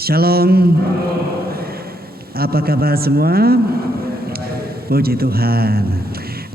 Shalom. Apa kabar semua? Puji Tuhan.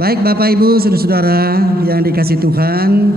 Baik Bapak Ibu, saudara-saudara yang dikasihi Tuhan,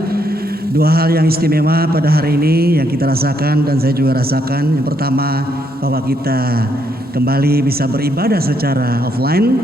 dua hal yang istimewa pada hari ini yang kita rasakan dan saya juga rasakan. Yang pertama, bahwa kita kembali bisa beribadah secara offline.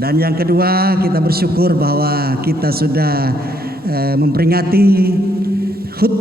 Dan yang kedua, kita bersyukur bahwa kita sudah memperingati HUT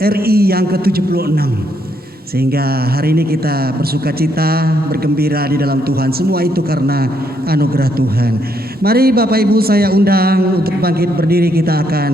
RI yang ke-76. Sehingga hari ini kita bersukacita, bergembira di dalam Tuhan. Semua itu karena anugerah Tuhan. Mari Bapak Ibu saya undang untuk bangkit berdiri. Kita akan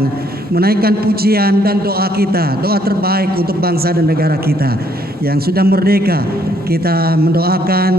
menaikkan pujian dan doa kita. Doa terbaik untuk bangsa dan negara kita yang sudah merdeka. Kita mendoakan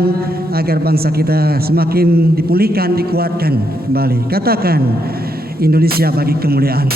agar bangsa kita semakin dipulihkan, dikuatkan kembali. Katakan, Indonesia bagi kemuliaan.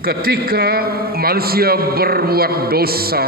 ketika manusia berbuat dosa,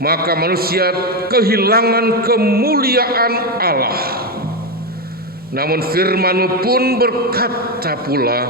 maka manusia kehilangan kemuliaan Allah. Namun firman-Mu pun berkata pula,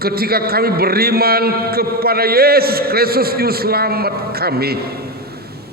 ketika kami beriman kepada Yesus Kristus Juru Selamat kami,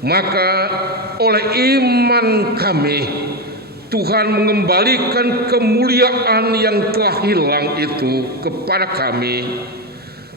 maka oleh iman kami Tuhan mengembalikan kemuliaan yang telah hilang itu kepada kami.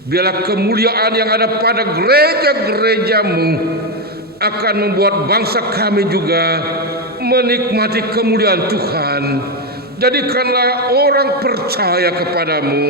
Biarlah kemuliaan yang ada pada gereja-gereja-Mu akan membuat bangsa kami juga menikmati kemuliaan Tuhan. Jadikanlah orang percaya kepadamu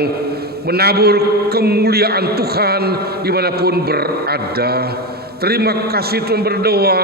menabur kemuliaan Tuhan dimanapun berada. Terima kasih Tuhan, berdoa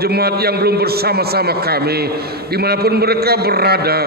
jemaat yang belum bersama-sama kami dimanapun mereka berada.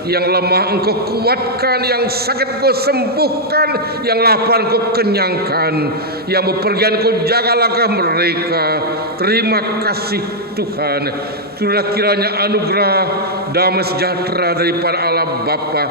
Yang lemah Engkau kuatkan, yang sakit Engkau sembuhkan, yang lapar Engkau kenyangkan, yang bepergian Engkau jaga langkah mereka. Terima kasih Tuhan. Sudah kiranya anugerah damai sejahtera daripada Allah Bapa,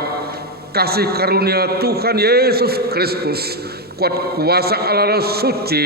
kasih karunia Tuhan Yesus Kristus, kuat kuasa Allah suci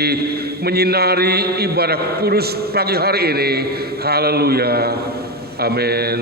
menyinari ibadah kudus pagi hari ini. Haleluya. Amin.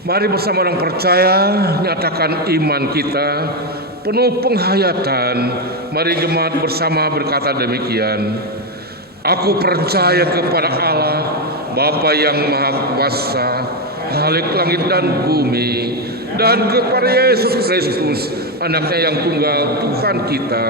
Mari bersama orang percaya nyatakan iman kita penuh penghayatan. Mari jemaat bersama berkata demikian. Aku percaya kepada Allah Bapa yang Maha Kuasa, Khalik langit dan bumi, dan kepada Yesus Kristus, Anaknya yang tunggal Tuhan kita,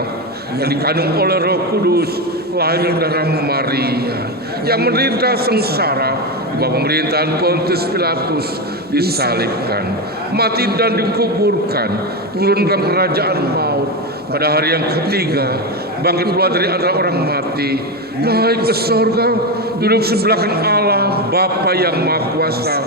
yang dikandung oleh Roh Kudus, lahir dari Maria, yang menderita sengsara di bawah pemerintahan Pontius Pilatus, disalibkan, mati dan dikuburkan, turun dalam kerajaan maut, pada hari yang ketiga bangkit pula dari antara orang mati, naik ke surga, duduk sebelah kanan Allah Bapa yang Maha Kuasa,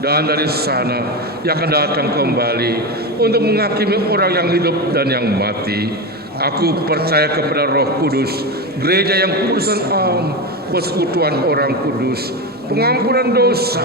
dan dari sana yang akan datang kembali untuk menghakimi orang yang hidup dan yang mati. Aku percaya kepada Roh Kudus, gereja yang kudus dan am, persekutuan orang kudus, pengampunan dosa,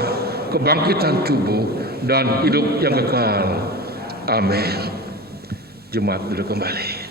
kebangkitan tubuh, dan hidup yang kekal. Amin. Jemaat duduk kembali.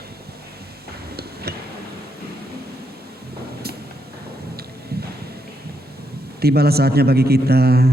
Tibalah saatnya bagi kita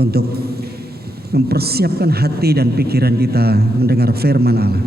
untuk mempersiapkan hati dan pikiran kita mendengar firman Allah,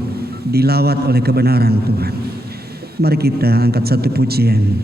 dilawat oleh kebenaran Tuhan. Mari kita angkat satu pujian.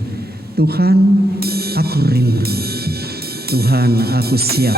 Tuhan, aku rindu. Tuhan, aku siap.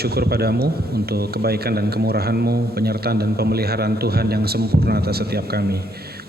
bersyukur padamu untuk kebaikan dan kemurahan-Mu, penyertaan dan pemeliharaan Tuhan yang sempurna atas setiap kami.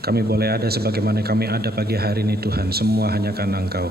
Kami boleh ada sebagaimana kami ada pagi hari ini Tuhan, semua hanya karena Engkau.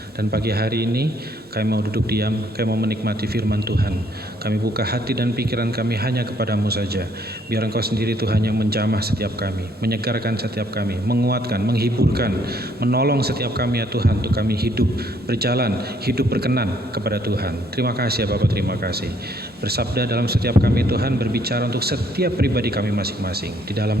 Dan pagi hari ini kami mau duduk diam, kami mau menikmati firman Tuhan. Kami buka hati dan pikiran kami hanya kepadamu saja. Biar Engkau sendiri Tuhan yang menjamah setiap kami, menyegarkan setiap kami, menguatkan, menghiburkan, menolong setiap kami ya Tuhan, untuk kami hidup berjalan, hidup berkenan kepada Tuhan. Terima kasih ya Bapak, terima kasih. Bersabda dalam setiap kami Tuhan, berbicara untuk setiap pribadi kami masing-masing. Di dalam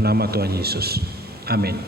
nama Tuhan Yesus. Amin.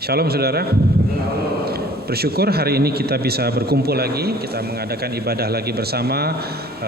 Shalom saudara. Bersyukur hari ini kita bisa berkumpul lagi, kita mengadakan ibadah lagi bersama,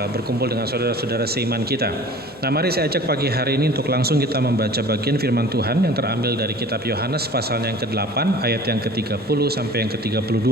berkumpul dengan saudara-saudara seiman kita. Nah, mari saya ajak pagi hari ini untuk langsung kita membaca bagian firman Tuhan yang terambil dari kitab Yohanes pasalnya yang ke-8 ayat yang ke-30 sampai yang ke-32.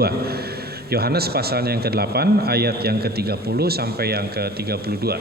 Yohanes pasalnya yang ke-8 ayat yang ke-30 sampai yang ke-32.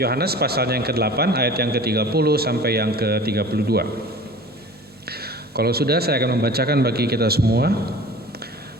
Yohanes pasalnya yang ke-8 ayat yang ke-30 sampai yang ke-32. Kalau sudah, saya akan membacakan bagi kita semua.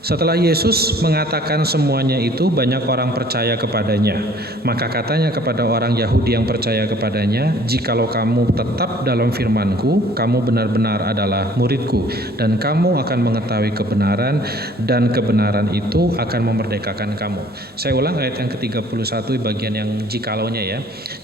Setelah Yesus mengatakan semuanya itu, banyak orang percaya kepadanya. Maka katanya kepada orang Yahudi yang percaya kepadanya, "Jikalau kamu tetap dalam firman-Ku, kamu benar-benar adalah murid-Ku, dan kamu akan mengetahui kebenaran, dan kebenaran itu akan memerdekakan kamu." Saya ulang ayat yang ke-31 bagian yang jikalaunya ya.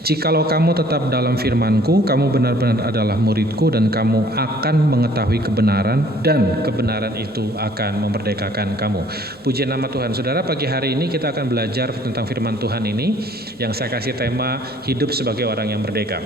"Jikalau kamu tetap dalam firman-Ku, kamu benar-benar adalah murid-Ku, dan kamu akan mengetahui kebenaran, dan kebenaran itu akan memerdekakan kamu." Puji nama Tuhan. Saudara, pagi hari ini kita akan belajar tentang firman Tuhan ini yang saya kasih tema hidup sebagai orang yang merdeka.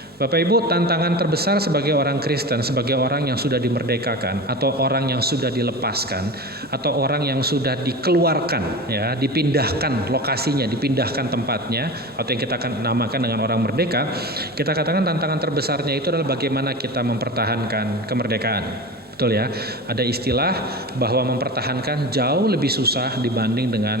Bapak Ibu, tantangan terbesar sebagai orang Kristen, sebagai orang yang sudah dimerdekakan, atau orang yang sudah dilepaskan, atau orang yang sudah dikeluarkan, ya, dipindahkan lokasinya, dipindahkan tempatnya, atau yang kita akan namakan dengan orang merdeka, kita katakan tantangan terbesarnya itu adalah bagaimana kita mempertahankan kemerdekaan. Betul ya, ada istilah bahwa mempertahankan jauh lebih susah dibanding dengan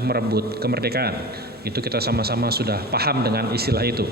merebut kemerdekaan. Itu kita sama-sama sudah paham dengan istilah itu.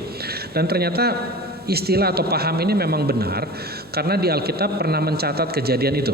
Dan ternyata istilah atau paham ini memang benar, karena di Alkitab pernah mencatat kejadian itu.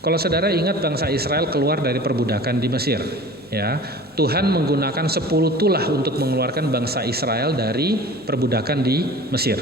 Kalau saudara ingat bangsa Israel keluar dari perbudakan di Mesir, ya, Tuhan menggunakan 10 tulah untuk mengeluarkan bangsa Israel dari perbudakan di Mesir.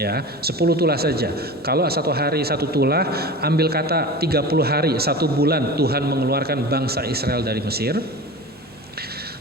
Ya, 10 tulah saja. Kalau 1 hari 1 tulah, ambil kata 30 hari, 1 bulan Tuhan mengeluarkan bangsa Israel dari Mesir.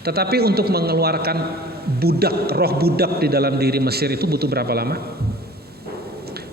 Tetapi untuk mengeluarkan budak, roh budak di dalam diri Mesir itu butuh berapa lama?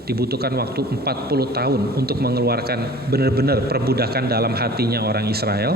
Dibutuhkan waktu 40 tahun untuk mengeluarkan benar-benar perbudakan dalam hatinya orang Israel.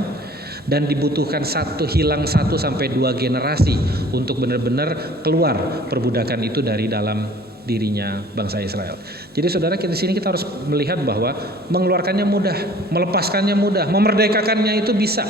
Dan dibutuhkan hilang 1 sampai 2 generasi untuk benar-benar keluar perbudakan itu dari dalam dirinya bangsa Israel. Jadi saudara, di sini kita harus melihat bahwa mengeluarkannya mudah, melepaskannya mudah, memerdekakannya itu bisa.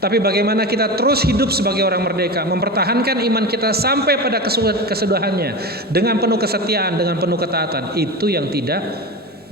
Tapi bagaimana kita terus hidup sebagai orang merdeka, mempertahankan iman kita sampai pada kesudahannya dengan penuh kesetiaan, dengan penuh ketaatan, itu yang tidak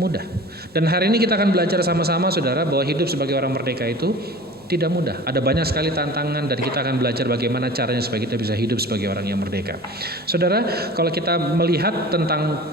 mudah. Dan hari ini kita akan belajar sama-sama saudara bahwa hidup sebagai orang merdeka itu tidak mudah. Ada banyak sekali tantangan dan kita akan belajar bagaimana caranya supaya kita bisa hidup sebagai orang yang merdeka. Saudara, kalau kita melihat tentang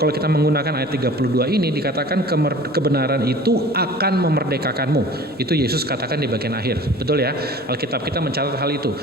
kalau kita menggunakan ayat 32 ini dikatakan kebenaran itu akan memerdekakanmu. Itu Yesus katakan di bagian akhir. Betul ya? Alkitab kita mencatat hal itu.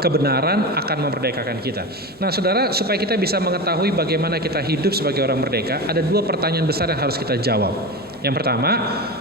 Kebenaran akan memerdekakan kita. Nah, saudara, supaya kita bisa mengetahui bagaimana kita hidup sebagai orang merdeka, ada 2 pertanyaan besar yang harus kita jawab. Yang pertama,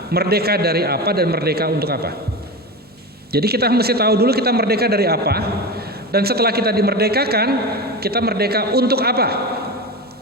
merdeka dari apa dan merdeka untuk apa? Jadi kita mesti tahu dulu kita merdeka dari apa, dan setelah kita dimerdekakan, kita merdeka untuk apa?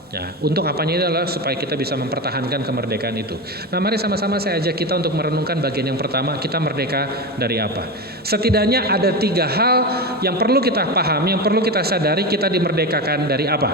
Ya, untuk apanya itu adalah supaya kita bisa mempertahankan kemerdekaan itu. Nah, mari sama-sama saya ajak kita untuk merenungkan bagian yang pertama, kita merdeka dari apa? Setidaknya ada 3 hal yang perlu kita pahami, yang perlu kita sadari kita dimerdekakan dari apa.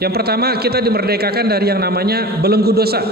Yang pertama, kita dimerdekakan dari yang namanya belenggu dosa.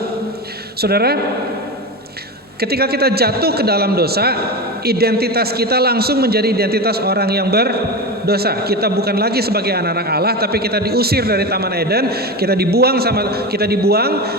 Saudara, ketika kita jatuh ke dalam dosa, identitas kita langsung menjadi identitas orang yang berdosa. Kita bukan lagi sebagai anak-anak Allah, tapi kita diusir dari Taman Eden, kita dibuang,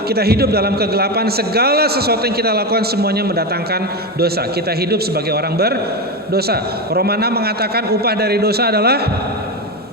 kita hidup dalam kegelapan. Segala sesuatu yang kita lakukan semuanya mendatangkan dosa. Kita hidup sebagai orang berdosa. Roma 6 mengatakan upah dari dosa adalah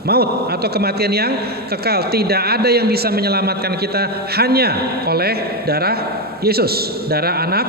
maut atau kematian yang kekal. Tidak ada yang bisa menyelamatkan kita hanya oleh darah Yesus, darah anak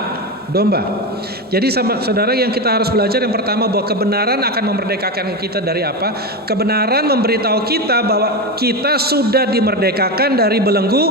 domba. Jadi saudara, yang kita harus belajar yang pertama bahwa kebenaran akan memerdekakan kita dari apa? Kebenaran memberitahu kita bahwa kita sudah dimerdekakan dari belenggu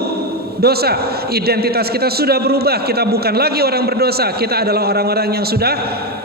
dosa. Identitas kita sudah berubah. Kita bukan lagi orang berdosa. Kita adalah orang-orang yang sudah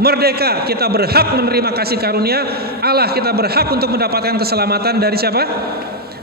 merdeka. Kita berhak menerima kasih karunia Allah. Kita berhak untuk mendapatkan keselamatan dari siapa?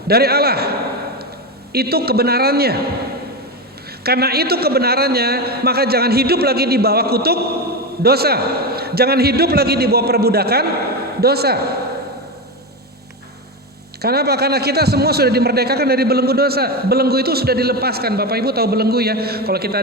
Dari Allah. Itu kebenarannya. Karena itu kebenarannya, maka jangan hidup lagi di bawah kutuk dosa. Jangan hidup lagi di bawah perbudakan dosa. Kenapa? Karena kita semua sudah dimerdekakan dari belenggu dosa. Belenggu itu sudah dilepaskan. Bapak Ibu tahu belenggu ya? Kalau kita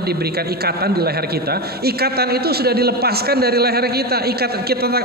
diberikan ikatan di leher kita, ikatan itu sudah dilepaskan dari leher kita.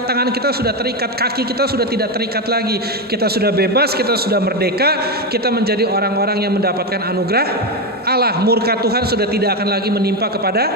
Tangan kita sudah terikat, kaki kita sudah tidak terikat lagi. Kita sudah bebas, kita sudah merdeka, kita menjadi orang-orang yang mendapatkan anugerah Allah. Murka Tuhan sudah tidak akan lagi menimpa kepada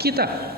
kita.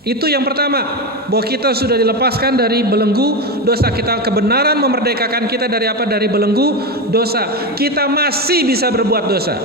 Itu yang pertama, bahwa kita sudah dilepaskan dari belenggu dosa. Kita kebenaran memerdekakan kita dari apa? Dari belenggu dosa. Kita masih bisa berbuat dosa.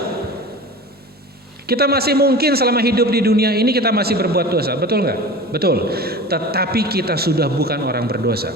Kita masih mungkin selama hidup di dunia ini kita masih berbuat dosa, betul nggak? Betul. Tetapi kita sudah bukan orang berdosa.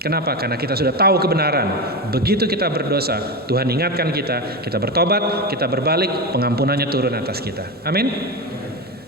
Kenapa? Karena kita sudah tahu kebenaran. Begitu kita berdosa, Tuhan ingatkan kita bertobat, kita berbalik, pengampunannya turun atas kita. Amin.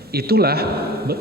Itulah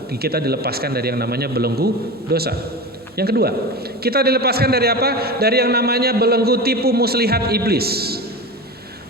kita dilepaskan dari yang namanya belenggu dosa. Yang kedua, kita dilepaskan dari apa? Dari yang namanya belenggu tipu muslihat iblis.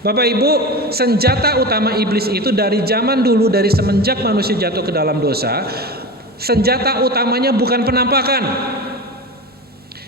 Bapak Ibu, senjata utama iblis itu dari zaman dulu, dari semenjak manusia jatuh ke dalam dosa, senjata utamanya bukan penampakan.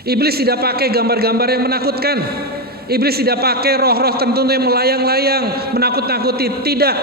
Iblis tidak pakai gambar-gambar yang menakutkan. Iblis tidak pakai roh-roh tertentu yang melayang-layang, menakut-nakuti. Tidak.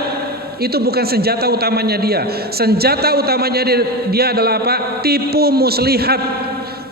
Itu bukan senjata utamanya dia. Senjata utamanya dia adalah apa? Tipu muslihat,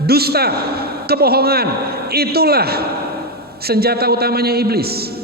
dusta, kebohongan. Itulah senjata utamanya iblis.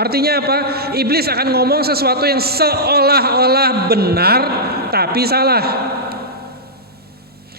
Artinya apa? Iblis akan ngomong sesuatu yang seolah-olah benar tapi salah.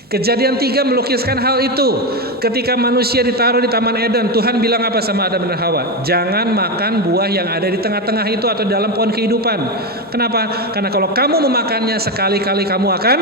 Kejadian 3 melukiskan hal itu. Ketika manusia ditaruh di Taman Eden, Tuhan bilang apa sama Adam dan Hawa? Jangan makan buah yang ada di tengah-tengah itu atau di dalam pohon kehidupan. Kenapa? Karena kalau kamu memakannya sekali-kali kamu akan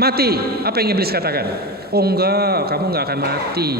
mati. Apa yang iblis katakan? Oh enggak, kamu enggak akan mati.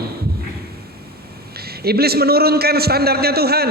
Iblis menurunkan standarnya Tuhan.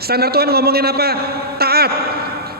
Standar Tuhan ngomongin apa? Taat.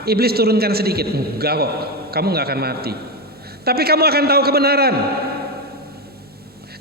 Iblis turunkan sedikit. Enggak kok, kamu enggak akan mati. Tapi kamu akan tahu kebenaran.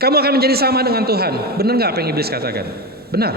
Kamu akan menjadi sama dengan Tuhan. Benar nggak apa yang iblis katakan? Benar.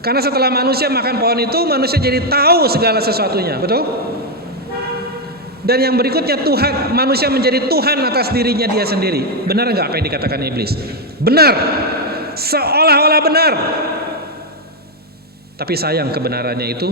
Karena setelah manusia makan pohon itu, manusia jadi tahu segala sesuatunya, betul? Dan yang berikutnya manusia menjadi Tuhan atas dirinya dia sendiri. Benar nggak apa yang dikatakan iblis? Benar. Seolah-olah benar. Tapi sayang kebenarannya itu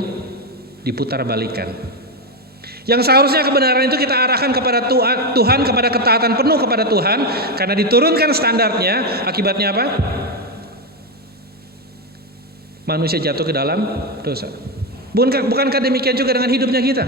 diputar balikan. Yang seharusnya kebenaran itu kita arahkan kepada Tuhan, kepada ketaatan penuh kepada Tuhan, karena diturunkan standarnya, akibatnya apa? Manusia jatuh ke dalam dosa. Bukankah demikian juga dengan hidupnya kita?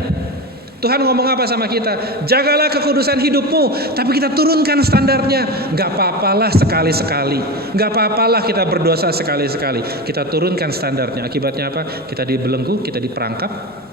Tuhan ngomong apa sama kita? Jagalah kekudusan hidupmu, tapi kita turunkan standarnya. Gak apa-apalah sekali-sekali, gak apa-apalah kita berdosa sekali-sekali. Kita turunkan standarnya, akibatnya apa? Kita dibelenggu, kita diperangkap.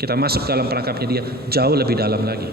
Kita masuk dalam perangkapnya dia jauh lebih dalam lagi.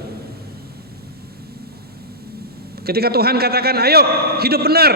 Ketika Tuhan katakan, ayo hidup benar,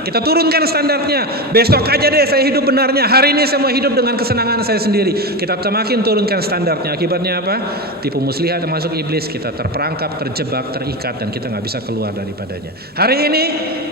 kita turunkan standarnya. Besok aja deh saya hidup benarnya. Hari ini saya mau hidup dengan kesenangan saya sendiri. Kita semakin turunkan standarnya. Akibatnya apa? Tipu muslihat yang masuk iblis. Kita terperangkap, terjebak, terikat, dan kita nggak bisa keluar daripadanya. Hari ini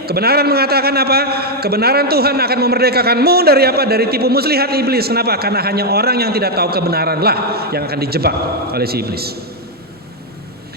kebenaran mengatakan apa? Kebenaran Tuhan akan memerdekakanmu dari apa? Dari tipu muslihat iblis. Kenapa? Karena hanya orang yang tidak tahu kebenaran lah yang akan dijebak oleh si iblis.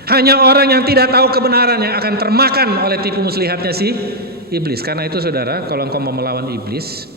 Hanya orang yang tidak tahu kebenaran yang akan termakan oleh tipu muslihatnya si iblis. Karena itu saudara, kalau engkau mau melawan iblis,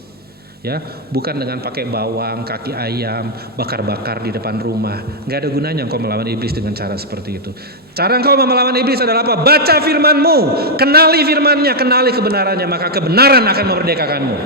ya bukan dengan pakai bawang, kaki ayam, bakar-bakar di depan rumah. Nggak ada gunanya engkau melawan iblis dengan cara seperti itu. Cara engkau melawan iblis adalah apa? Baca firman-Mu, kenali firman-Nya, kenali kebenarannya, maka kebenaran akan memerdekakanmu.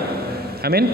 Amin.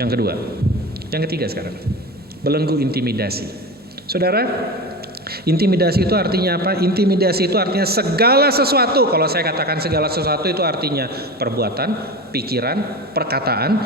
Yang kedua, yang ketiga sekarang, belenggu intimidasi. Saudara, intimidasi itu artinya apa? Intimidasi itu artinya segala sesuatu. Kalau saya katakan segala sesuatu itu artinya perbuatan, pikiran, perkataan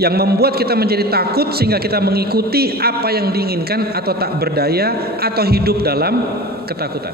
yang membuat kita menjadi takut sehingga kita mengikuti apa yang diinginkan atau tak berdaya atau hidup dalam ketakutan.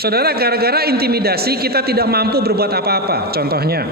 Saudara, gara-gara intimidasi kita tidak mampu berbuat apa-apa. Contohnya,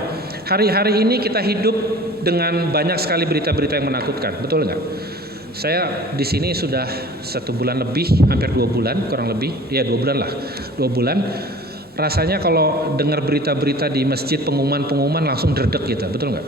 hari-hari ini kita hidup dengan banyak sekali berita-berita yang menakutkan, betul nggak? Saya di sini sudah 1 bulan lebih, hampir 2 bulan, kurang lebih, ya 2 bulan lah, 2 bulan. Rasanya kalau dengar berita-berita di masjid pengumuman langsung dredeg gitu, betul nggak?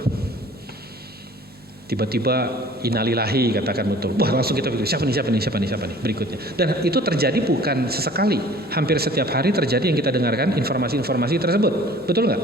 Tiba-tiba innalillahi katakan betul. Wah, langsung kita pikir siapa nih berikutnya. Dan itu terjadi bukan sesekali, hampir setiap hari terjadi yang kita dengarkan informasi-informasi tersebut, betul nggak?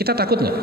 Kita takut nggak?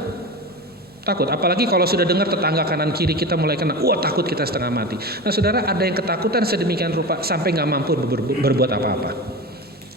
Takut, apalagi kalau sudah dengar tetangga kanan kiri kita mulai kena, takut kita setengah mati. Nah saudara, ada yang ketakutan sedemikian rupa sampai nggak mampu berbuat apa-apa,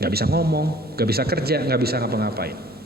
nggak bisa ngomong, nggak bisa kerja, nggak bisa ngapa-ngapain.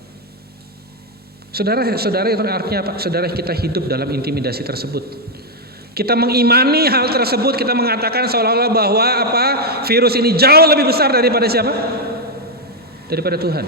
Saudara itu artinya apa? Saudara, kita hidup dalam intimidasi tersebut. Kita mengimani hal tersebut, kita mengatakan seolah-olah bahwa virus ini jauh lebih besar daripada siapa? Daripada Tuhan.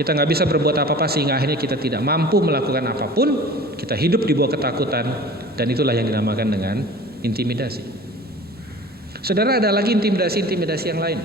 Kita nggak bisa berbuat apa-apa sehingga akhirnya kita tidak mampu melakukan apapun. Kita hidup di bawah ketakutan, dan itulah yang dinamakan dengan intimidasi. Saudara, ada lagi intimidasi yang lain.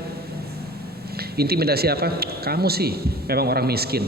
Intimidasi apa? Kamu sih memang orang miskin.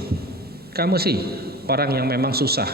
Kamu sih orang yang memang susah.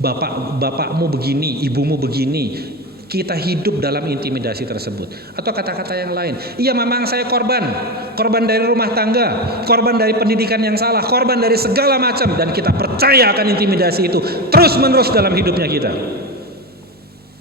Bapakmu begini, ibumu begini. Kita hidup dalam intimidasi tersebut. Atau kata-kata yang lain. Iya, memang saya korban dari rumah tangga, korban dari pendidikan yang salah, korban dari segala macam, dan kita percaya akan intimidasi itu terus-menerus dalam hidupnya kita.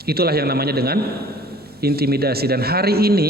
Itulah yang namanya dengan intimidasi. Dan hari ini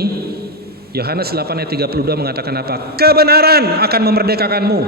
Yohanes 8 ayat 32 mengatakan apa? Kebenaran akan memerdekakanmu.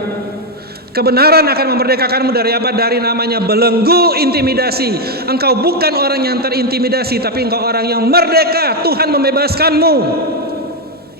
Kebenaran akan memerdekakanmu dari apa? Dari namanya belenggu intimidasi. Engkau bukan orang yang terintimidasi, tapi engkau orang yang merdeka. Tuhan membebaskanmu.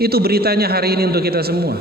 Itu beritanya hari ini untuk kita semua.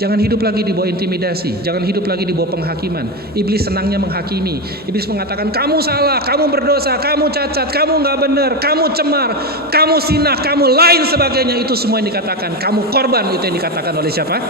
Jangan hidup lagi di bawah intimidasi. Jangan hidup lagi di bawah penghakiman. Iblis senangnya menghakimi. Iblis mengatakan kamu salah, kamu berdosa, kamu cacat, kamu nggak benar, kamu cemar, kamu sinah, kamu lain sebagainya. Itu semua yang dikatakan. Kamu korban, itu yang dikatakan oleh siapa?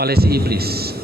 Oleh si iblis.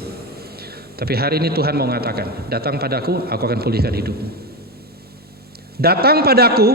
Tapi hari ini Tuhan mau mengatakan, datang padaku, aku akan pulihkan hidupmu. Datang padaku,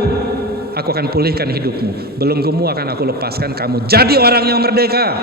aku akan pulihkan hidupmu. Belenggumu akan aku lepaskan, kamu jadi orang yang merdeka.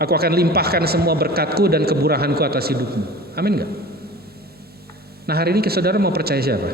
Aku akan limpahkan semua berkatku dan kemurahanku atas hidupmu. Amin gak? Nah, hari ini saudara mau percaya siapa?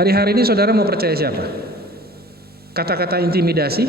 Hari-hari ini saudara mau percaya siapa? Kata-kata intimidasi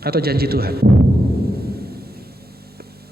atau janji Tuhan?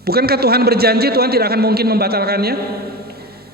Bukankah Tuhan berjanji Tuhan tidak akan mungkin membatalkannya?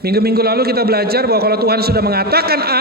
Minggu-minggu lalu kita belajar bahwa kalau Tuhan sudah mengatakan A,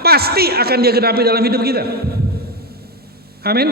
pasti akan dia genapi dalam hidup kita. Amin.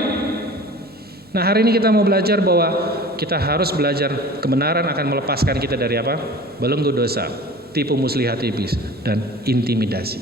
Nah, hari ini kita mau belajar bahwa kita harus belajar kebenaran akan melepaskan kita dari apa? Belenggu dosa, tipu muslihat iblis, dan intimidasi.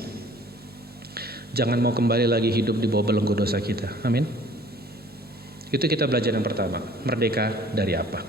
Jangan mau kembali lagi hidup di bawah belenggu dosa kita. Amin. Itu kita belajar yang pertama, merdeka dari apa?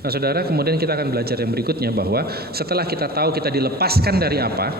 Nah saudara, kemudian kita akan belajar yang berikutnya bahwa setelah kita tahu kita dilepaskan dari apa,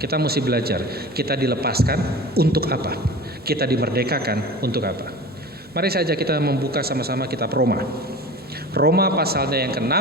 kita mesti belajar kita dilepaskan untuk apa, kita dimerdekakan untuk apa. Mari saja kita membuka sama-sama kitab Roma. Roma pasalnya yang ke-6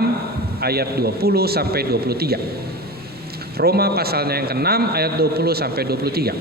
ayat 20 sampai 23. Roma pasalnya yang ke-6 ayat 20 sampai 23.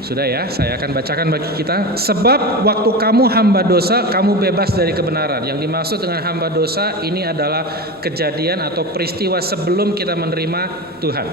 Sudah ya, saya akan bacakan bagi kita. Sebab waktu kamu hamba dosa, kamu bebas dari kebenaran. Yang dimaksud dengan hamba dosa ini adalah kejadian atau peristiwa sebelum kita menerima Tuhan.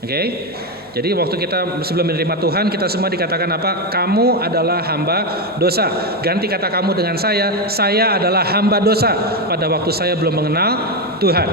Oke? Jadi waktu kita sebelum menerima Tuhan, kita semua dikatakan apa? Kamu adalah hamba dosa. Ganti kata kamu dengan saya adalah hamba dosa pada waktu saya belum mengenal Tuhan.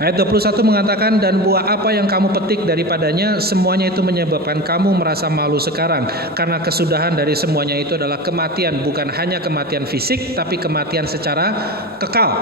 Ayat 21 mengatakan, dan buah apa yang kamu petik daripadanya, semuanya itu menyebabkan kamu merasa malu sekarang. Karena kesudahan dari semuanya itu adalah kematian, bukan hanya kematian fisik, tapi kematian secara kekal.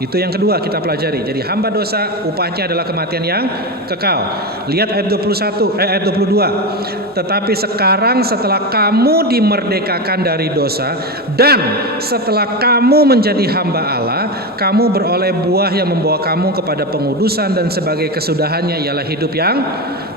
Itu yang kedua kita pelajari. Jadi hamba dosa upahnya adalah kematian yang kekal. Lihat ayat 22. Tetapi sekarang setelah kamu dimerdekakan dari dosa dan setelah kamu menjadi hamba Allah, kamu beroleh buah yang membawa kamu kepada pengudusan dan sebagai kesudahannya ialah hidup yang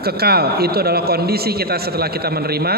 kekal. Itu adalah kondisi kita setelah kita menerima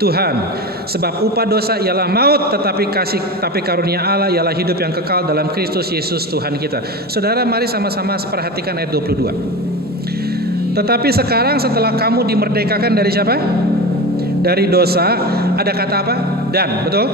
Tuhan. Sebab upah dosa ialah maut, tetapi karunia Allah ialah hidup yang kekal dalam Kristus Yesus Tuhan kita. Saudara, mari sama-sama perhatikan ayat 22. Tetapi sekarang setelah kamu dimerdekakan dari siapa? Dari dosa, ada kata apa? Dan, betul?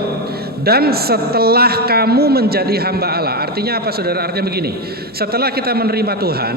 Dan setelah kamu menjadi hamba Allah. Artinya apa, saudara? Artinya begini, setelah kita menerima Tuhan,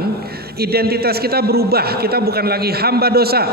identitas kita berubah. Kita bukan lagi hamba dosa,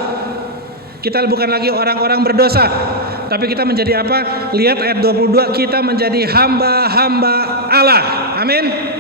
kita bukan lagi orang-orang berdosa, tapi kita menjadi apa? Lihat ayat 22, kita menjadi hamba-hamba Allah. Amin.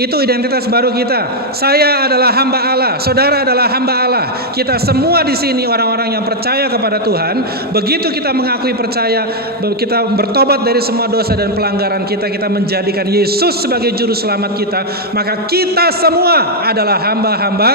Itu identitas baru kita. Saya adalah hamba Allah, saudara adalah hamba Allah. Kita semua di sini orang-orang yang percaya kepada Tuhan. Begitu kita mengakui percaya, kita bertobat dari semua dosa dan pelanggaran kita, kita menjadikan Yesus sebagai juru selamat kita, maka kita semua adalah hamba-hamba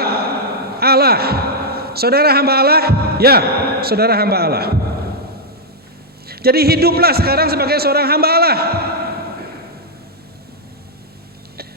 Allah. Saudara hamba Allah? Ya, saudara hamba Allah. Jadi hiduplah sekarang sebagai seorang hamba Allah.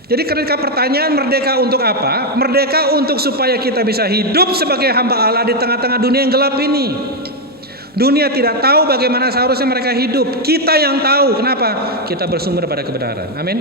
Jadi ketika pertanyaan merdeka untuk apa? Merdeka untuk supaya kita bisa hidup sebagai hamba Allah di tengah-tengah dunia yang gelap ini. Dunia tidak tahu bagaimana seharusnya mereka hidup. Kita yang tahu. Kenapa? Kita bersumber pada kebenaran. Amin.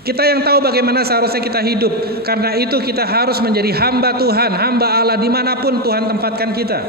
Kita yang tahu bagaimana seharusnya kita hidup. Karena itu kita harus menjadi hamba Tuhan, hamba Allah dimanapun Tuhan tempatkan kita.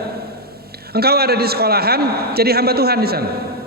Engkau ada di sekolahan, jadi hamba Tuhan di sana.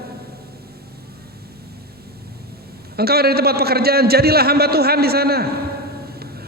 Engkau ada di tempat pekerjaan, jadilah hamba Tuhan di sana.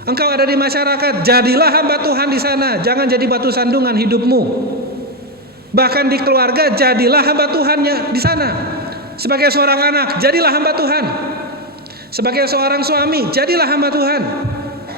Engkau ada di masyarakat, jadilah hamba Tuhan di sana. Jangan jadi batu sandungan hidupmu. Bahkan di keluarga, jadilah hamba Tuhan di sana. Sebagai seorang anak, jadilah hamba Tuhan. Sebagai seorang suami, jadilah hamba Tuhan.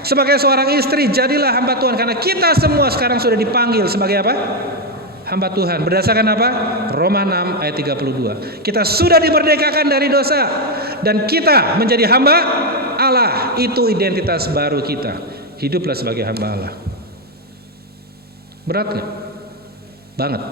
Sebagai seorang istri, jadilah hamba Tuhan. Karena kita semua sekarang sudah dipanggil sebagai apa? Hamba Tuhan. Berdasarkan apa? Roma 6 ayat 32. Kita sudah dimerdekakan dari dosa dan kita menjadi hamba Allah. Itu identitas baru kita. Hiduplah sebagai hamba Allah. Berat nggak? Banget.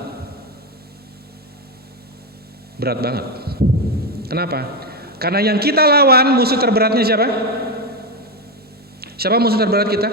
Berat banget. Kenapa? Karena yang kita lawan, musuh terberatnya siapa? Siapa musuh terberat kita?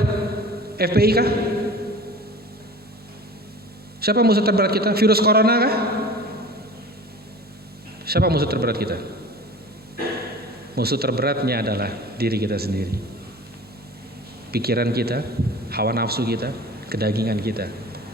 FPI kah? Siapa musuh terberat kita? Virus corona kah? Siapa musuh terberat kita? Musuh terberatnya adalah diri kita sendiri. Pikiran kita, hawa nafsu kita, kedagingan kita.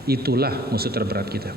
Itulah musuh terberat kita.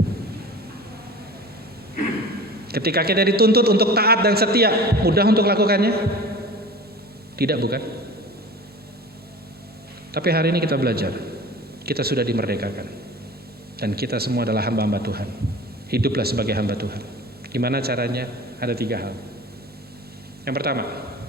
Ketika kita dituntut untuk taat dan setia, mudah untuk lakukannya? Tidak, bukan? Tapi hari ini kita belajar. Kita sudah dimerdekakan. Dan kita semua adalah hamba-hamba Tuhan. Hiduplah sebagai hamba Tuhan. Gimana caranya? Ada 3 hal. Yang pertama,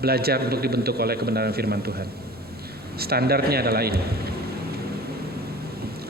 belajar untuk dibentuk oleh kebenaran firman Tuhan. Standarnya adalah ini.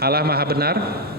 Allah Maha Benar,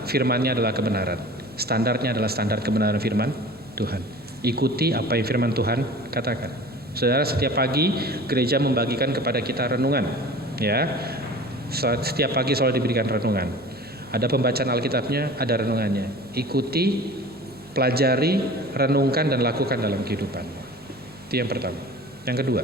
firman-Nya adalah kebenaran. Standarnya adalah standar kebenaran firman Tuhan. Ikuti apa yang firman Tuhan katakan. Saudara, setiap pagi gereja membagikan kepada kita renungan. Ya, setiap pagi selalu diberikan renungan. Ada pembacaan Alkitabnya, ada renungannya. Ikuti, pelajari, renungkan dan lakukan dalam kehidupan. Itu yang pertama. Yang kedua,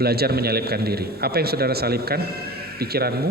belajar menyalibkan diri. Apa yang saudara salibkan? Pikiranmu,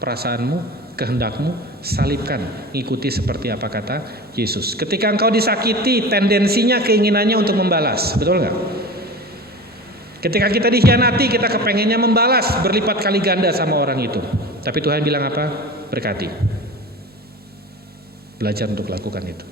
perasaanmu, kehendakmu, salibkan. Ikuti seperti apa kata Yesus. Ketika engkau disakiti, tendensinya, keinginannya untuk membalas. Betul nggak? Ketika kita dikhianati, kita kepengennya membalas berlipat kali ganda sama orang itu. Tapi Tuhan bilang apa? Berkati. Belajar untuk lakukan itu.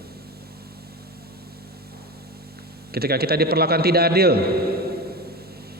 Ketika kita diperlakukan tidak adil,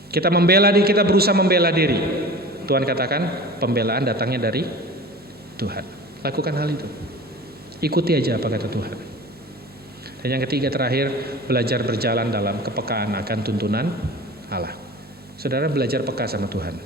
kita membela diri, kita berusaha membela diri. Tuhan katakan pembelaan datangnya dari Tuhan. Lakukan hal itu. Ikuti aja apa kata Tuhan. Dan yang ketiga terakhir, belajar berjalan dalam kepekaan akan tuntunan Allah. Saudara belajar peka sama Tuhan.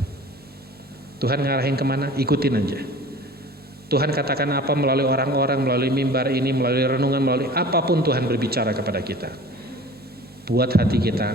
Tuhan ngarahin kemana? Ikutin aja. Tuhan katakan apa melalui orang-orang, melalui mimbar ini, melalui renungan, melalui apapun Tuhan berbicara kepada kita. Buat hati kita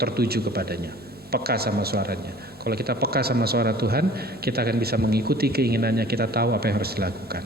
tertuju kepadanya, peka sama suaranya. Kalau kita peka sama suara Tuhan, kita akan bisa mengikuti keinginannya, kita tahu apa yang harus dilakukan.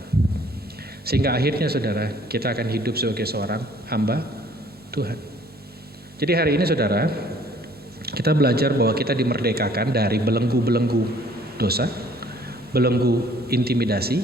Sehingga akhirnya saudara, kita akan hidup sebagai seorang hamba Tuhan. Jadi hari ini saudara, kita belajar bahwa kita dimerdekakan dari belenggu-belenggu dosa, belenggu intimidasi,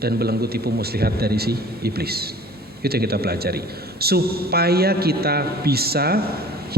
dan belenggu tipu muslihat dari si iblis. Itu yang kita pelajari. Supaya kita bisa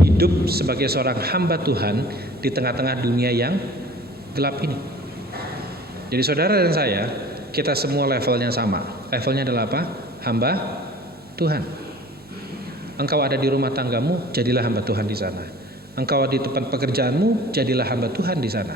hidup sebagai seorang hamba Tuhan di tengah-tengah dunia yang gelap ini. Jadi saudara dan saya, kita semua levelnya sama. Levelnya adalah apa? Hamba Tuhan. Engkau ada di rumah tanggamu, jadilah hamba Tuhan di sana. Engkau di tempat pekerjaanmu, jadilah hamba Tuhan di sana.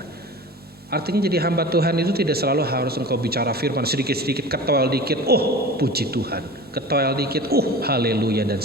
Artinya jadi hamba Tuhan itu tidak selalu harus engkau bicara firman sedikit-sedikit, ketoel dikit, oh puji Tuhan, ketoel dikit, haleluya dan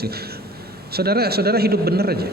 saudara hidup benar aja.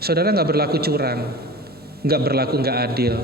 Saudara nggak berlaku curang, nggak berlaku nggak adil,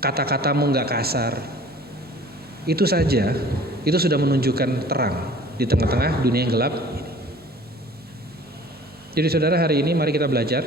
kata-katamu nggak kasar. Itu saja, itu sudah menunjukkan terang di tengah-tengah dunia yang gelap ini. Jadi saudara, hari ini mari kita belajar.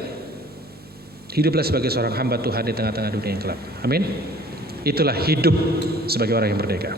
Hiduplah sebagai seorang hamba Tuhan di tengah-tengah dunia yang gelap. Amin. Itulah hidup sebagai orang yang merdeka.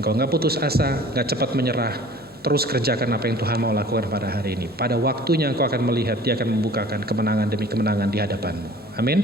Engkau nggak putus asa, nggak cepat menyerah, terus kerjakan apa yang Tuhan mau lakukan pada hari ini. Pada waktunya engkau akan melihat, Dia akan membukakan kemenangan demi kemenangan di hadapanmu. Amin.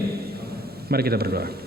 Mari kita berdoa.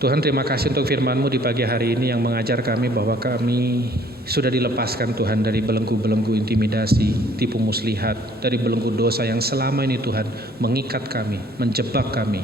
Tuhan, terima kasih untuk firman-Mu di pagi hari ini yang mengajar kami bahwa kami sudah dilepaskan Tuhan dari belenggu-belenggu intimidasi, tipu muslihat, dari belenggu dosa yang selama ini Tuhan mengikat kami, menjebak kami,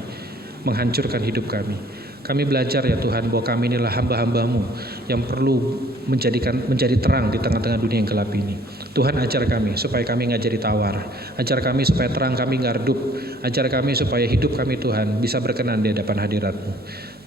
menghancurkan hidup kami. Kami belajar ya Tuhan bahwa kami inilah hamba-hamba-Mu yang perlu menjadi terang di tengah-tengah dunia yang gelap ini. Tuhan, ajar kami supaya kami nggak jadi tawar, ajar kami supaya terang kami nggak redup, ajar kami supaya hidup kami Tuhan bisa berkenan di hadapan hadirat-Mu.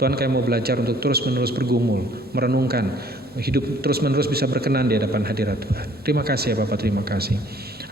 Tuhan, kami mau belajar untuk terus-menerus bergumul, merenungkan, hidup terus-menerus bisa berkenan di hadapan hadirat Tuhan. Terima kasih ya Bapak, terima kasih.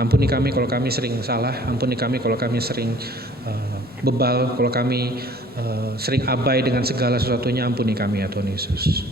Ampuni kami kalau kami sering salah, ampuni kami kalau kami sering bebal, kalau kami sering abai dengan segala sesuatunya, ampuni kami ya Tuhan Yesus.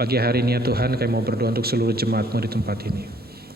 Pagi hari ini ya Tuhan, kami mau berdoa untuk seluruh jemaat-Mu di tempat ini.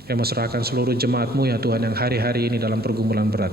Kami mau serahkan seluruh jemaat-Mu ya Tuhan yang hari-hari ini dalam pergumulan berat,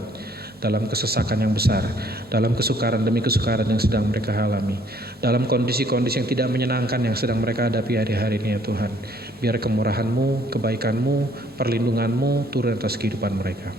dalam kesesakan yang besar, dalam kesukaran demi kesukaran yang sedang mereka alami, dalam kondisi-kondisi yang tidak menyenangkan yang sedang mereka hadapi hari-hari ini ya Tuhan. Biar kemurahan-Mu, kebaikan-Mu, perlindungan-Mu turun atas kehidupan mereka.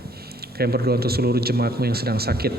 Kami berdoa untuk seluruh jemaat-Mu yang sedang sakit,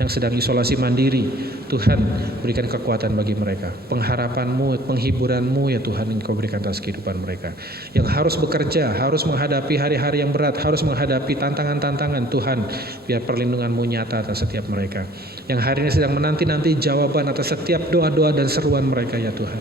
yang sedang isolasi mandiri. Tuhan, berikan kekuatan bagi mereka. Pengharapan-Mu, penghiburan-Mu ya Tuhan yang Kau berikan atas kehidupan mereka. Yang harus bekerja, harus menghadapi hari-hari yang berat, harus menghadapi tantangan-tantangan, Tuhan, biar perlindungan-Mu nyata atas setiap mereka. Yang hari ini sedang menanti-nanti jawaban atas setiap doa-doa dan seruan mereka ya Tuhan.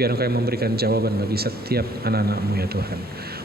Biar Engkau yang memberikan jawaban bagi setiap anak-anak-Mu ya Tuhan.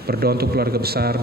Berdoa untuk keluarga besar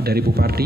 dari Bu Pardi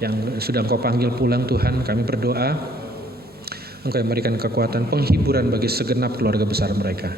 yang sudah Engkau panggil pulang Tuhan. Kami berdoa Engkau yang memberikan kekuatan penghiburan bagi segenap keluarga besar mereka.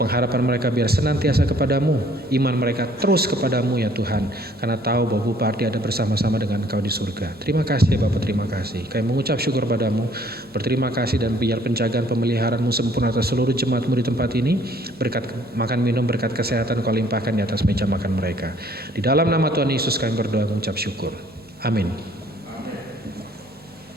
Pengharapan mereka biar senantiasa kepadamu, iman mereka terus kepadamu ya Tuhan, karena tahu bahwa Bu Pardi ada bersama-sama dengan Engkau di surga. Terima kasih ya Bapak, terima kasih. Kami mengucap syukur padamu, berterima kasih, dan biar penjagaan pemeliharaan-Mu sempurna atas seluruh jemaat-Mu di tempat ini. Berkat makan minum, berkat kesehatan Kau limpahkan di atas meja makan mereka. Di dalam nama Tuhan Yesus kami berdoa mengucap syukur. Amin.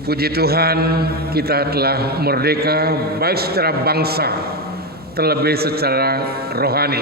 Puji Tuhan, kita telah merdeka baik secara bangsa, terlebih secara rohani.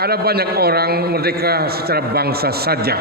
Ada banyak orang merdeka secara bangsa saja,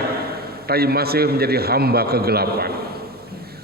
tapi masih menjadi hamba kegelapan.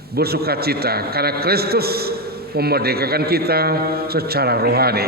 Bersukacita karena Kristus memerdekakan kita secara rohani.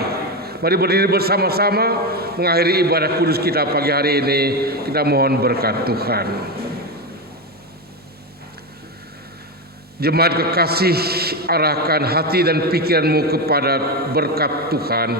Mari berdiri bersama-sama mengakhiri ibadah kudus kita pagi hari ini. Kita mohon berkat Tuhan. Jemaat kekasih, arahkan hati dan pikiranmu kepada berkat Tuhan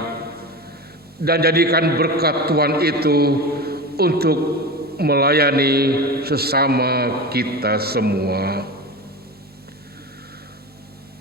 dan jadikan berkat Tuhan itu untuk melayani sesama kita semua.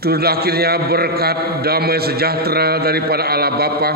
Turunlah akhirnya berkat damai sejahtera daripada Allah Bapa,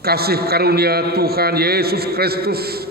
kasih karunia Tuhan Yesus Kristus,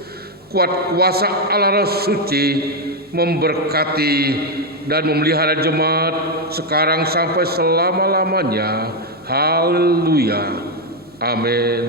kuat kuasa Allah Roh Suci memberkati dan memelihara jemaat sekarang sampai selama-lamanya. Haleluya. Amin.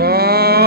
Amin.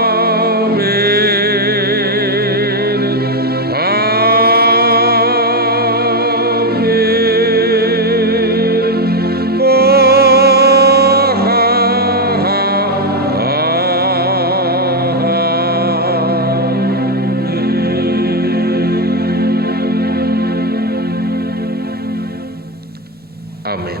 Amin.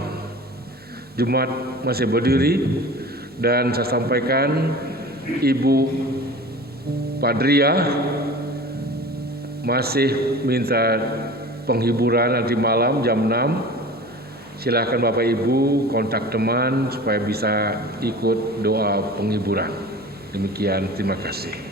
Jemaat masih berdiri dan saya sampaikan Ibu Padria masih minta penghiburan nanti malam jam 6. Silakan Bapak Ibu kontak teman supaya bisa ikut doa penghiburan. Demikian, terima kasih.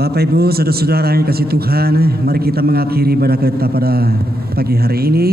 Bapak Ibu, saudara-saudara yang kasih Tuhan, mari kita mengakhiri ibadah kita pada pagi hari ini.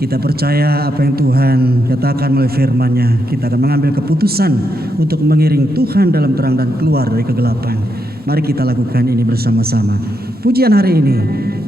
Kita percaya apa yang Tuhan katakan melalui firman-Nya. Kita akan mengambil keputusan untuk mengiring Tuhan dalam terang dan keluar dari kegelapan. Mari kita lakukan ini bersama-sama. Pujian hari ini,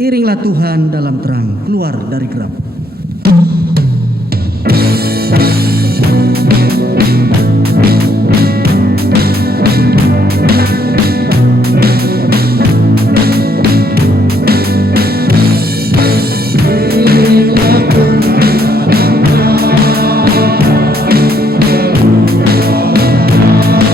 iringlah Tuhan dalam terang, keluar dari gelap.